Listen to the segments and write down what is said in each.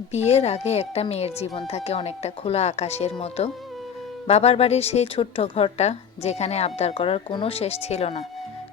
বিয়ের আগে একটা মেয়ের জীবন থাকে অনেকটা খোলা আকাশের মতো। বাবার বাড়ির সেই ছোট্ট ঘরটা, যেখানে আবদার করার কোনো শেষ ছিল না।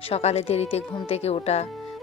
সকালে দেরিতে ঘুম থেকে ওঠা,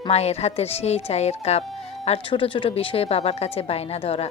মায়ের হাতের সেই চায়ের কাপ, আর ছোট ছোট বিষয়ে বাবার কাছে বায়না ধরা,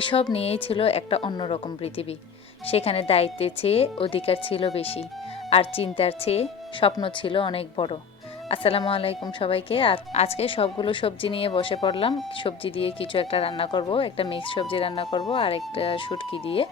এসব নিয়েই ছিল একটা অন্যরকম পৃথিবী। সেখানে দায়িত্বের চেয়ে অধিকার ছিল বেশি, আর চিন্তার চেয়ে স্বপ্ন ছিল অনেক বড়। আসসালামু আলাইকুম সবাইকে। আজকে সবগুলো সবজি নিয়ে বসে পড়লাম। সবজি দিয়ে কিছু একটা রান্না করব, একটা মিক্স সবজি রান্না করব, আর একটা শুটকি দিয়ে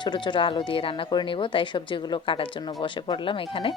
ছোট ছোট আলু দিয়ে রান্না করে নিব। তাই সবজিগুলো কাটার জন্য বসে পড়লাম এখানে।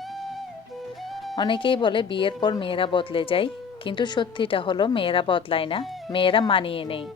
অনেকেই বলে বিয়ের পর মেয়েরা বদলে যায়, কিন্তু সত্যিটা হলো মেয়েরা বদলায় না, মেয়েরা মানিয়ে নেয়।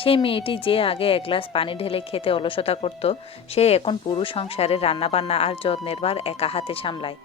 সেই মেয়েটি যে আগে এক গ্লাস পানি ঢেলে খেতে অলসতা করত, সে এখন পুরো সংসারে রান্নাবান্না আর যত্নের ভার একা হাতে সামলায়।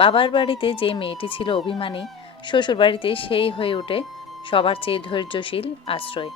বাবার বাড়িতে যে মেয়েটি ছিল অভিমানী, শ্বশুর বাড়িতে সেই হয়ে ওঠে সবার চেয়ে ধৈর্যশীল আশ্রয়।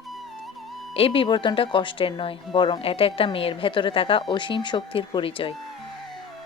এই বিবর্তনটা কষ্টের নয়, বরং এটা একটা মেয়ের ভেতরে থাকা অসীম শক্তির পরিচয়।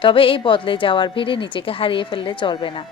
তবে এই বদলে যাওয়ার ভিড়ে নিজেকে হারিয়ে ফেললে চলবে না।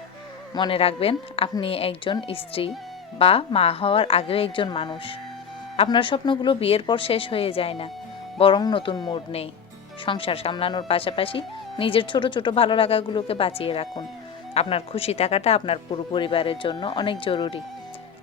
মনে রাখবেন, আপনি একজন স্ত্রী বা মা হওয়ার আগেও একজন মানুষ। আপনার স্বপ্নগুলো বিয়ের পর শেষ হয়ে যায় না, বরং নতুন মোড় নেই। সংসার সামলানোর পাশাপাশি নিজের ছোট ছোট ভালো লাগাগুলোকে বাঁচিয়ে রাখুন। আপনার খুশি থাকাটা আপনার পুরো পরিবারের জন্য অনেক জরুরি।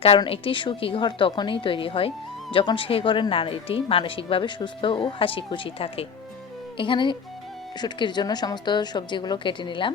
কারণ একটি সুখী ঘর তখনই তৈরি হয় যখন সেই ঘরের নারীটি মানসিকভাবে সুস্থ ও হাসি খুশি থাকে। এখানে শুটকির জন্য সমস্ত সবজিগুলো কেটে নিলাম,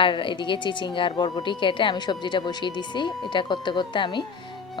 আর এদিকে চিচিঙ্গা আর বরবটি কেটে আমি সবজিটা বসিয়ে দিছি। এটা করতে করতে আমি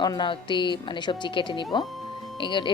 অন্য একটি সবজি কেটে নিব।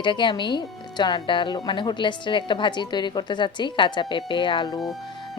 এটাকে আমি চনার ডাল হোটেল স্টাইলে একটা ভাজি তৈরি করতে চাচ্ছি। কাঁচা পেঁপে, আলু,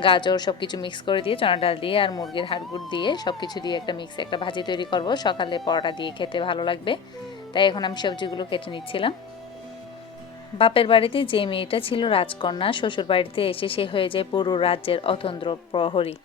গাজর সব কিছু মিক্স করে দিয়ে, চনার ডাল দিয়ে আর মুরগির হাড়গুড় দিয়ে সব কিছু দিয়ে একটা ভাজি তৈরি করব। সকালে পরোটা দিয়ে খেতে ভালো লাগবে। তাই এখন আমি সবজিগুলো কেটে নিচ্ছিলাম। বাপের বাড়িতে যে মেয়েটা ছিল রাজকন্যা, শ্বশুর বাড়িতে এসে সে হয়ে যায় পুরো রাজ্যের অতন্দ্র প্রহরী।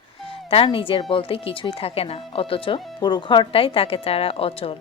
তার নিজের বলতে কিছুই থাকে না, অথচ পুরো ঘরটাই তাকে তারা অচল।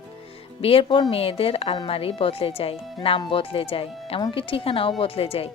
বিয়ের পর মেয়েদের আলমারি বদলে যায়, নাম বদলে যায়, এমনকি ঠিকানাও বদলে যায়।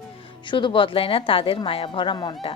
শুধু বদলায় না তাদের মায়া ভরা মনটা,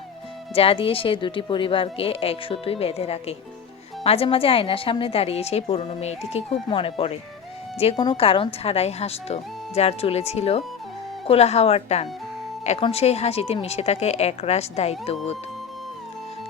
যা দিয়ে সে দুটি পরিবারকে এক সুতোয় বেঁধে রাখে। মাঝে মাঝে আয়নার সামনে দাঁড়িয়ে সেই পুরনো মেয়েটিকে খুব মনে পড়ে, যে কোনো কারণ ছাড়াই হাসত, যার চুলে ছিল খোলা হাওয়ার টান। এখন সেই হাসিতে মিশে থাকে একরাশ দায়িত্ববোধ।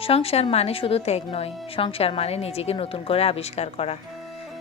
সংসার মানে শুধু ত্যাগ নয়, সংসার মানে নিজেকে নতুন করে আবিষ্কার করা।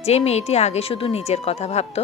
যে মেয়েটি আগে শুধু নিজের কথা ভাবত,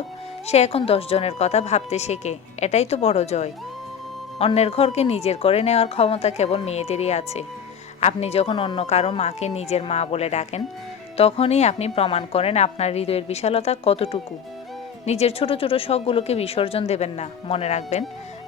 সে এখন 10 জনের কথা ভাবতে শেখে। এটাই তো বড় জয়। অন্যের ঘরকে নিজের করে নেওয়ার ক্ষমতা কেবল মেয়েদেরই আছে। আপনি যখন অন্য কারো মাকে নিজের মা বলে ডাকেন, তখনই আপনি প্রমাণ করেন আপনার হৃদয়ের বিশালতা কতটুকু। নিজের ছোট ছোট শখগুলোকে বিসর্জন দেবেন না। মনে রাখবেন,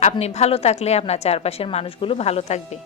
আপনি ভালো থাকলে আপনার চারপাশের মানুষগুলো ভালো থাকবে।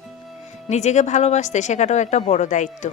নিজেকে ভালোবাসতে শেখাটাও একটা বড় দায়িত্ব।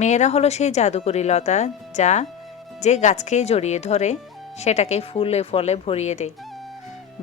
মেয়েরা হলো সেই জাদুকরী লতা, যা যে গাছকে জড়িয়ে ধরে সেটাকে ফুলে ফলে ভরিয়ে দেয়।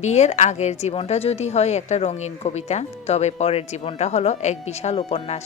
বিয়ের আগের জীবনটা যদি হয় একটা রঙিন কবিতা, তবে পরের জীবনটা হলো এক বিশাল উপন্যাস,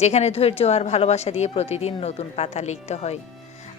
যেখানে ধৈর্য আর ভালোবাসা দিয়ে প্রতিদিন নতুন পাতা লিখতে হয়।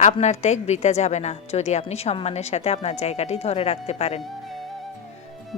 আপনার ত্যাগ বৃথা যাবে না, যদি আপনি সম্মানের সাথে আপনার জায়গাটি ধরে রাখতে পারেন।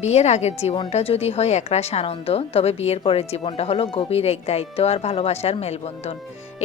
বিয়ের আগের জীবনটা যদি হয় একরাশ আনন্দ, তবে বিয়ের পরের জীবনটা হলো গভীর এক দায়িত্ব আর ভালোবাসার মেলবন্ধন।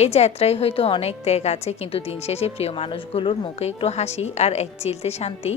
এই যাত্রায় হয়তো অনেক ত্যাগ আছে, কিন্তু দিন শেষে প্রিয় মানুষগুলোর মুখে একটু হাসি আর এক চিলতে শান্তি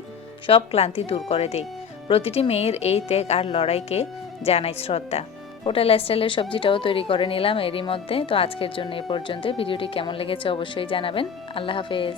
সব ক্লান্তি দূর করে দেয়। প্রতিটি মেয়ের এই ত্যাগ আর লড়াইকে জানাই শ্রদ্ধা। হোটেল স্টাইলের সবজিটাও তৈরি করে নিলাম এরই মধ্যে। তো আজকের জন্য এ পর্যন্ত। ভিডিওটি কেমন লেগেছে অবশ্যই জানাবেন। আল্লাহ হাফেজ।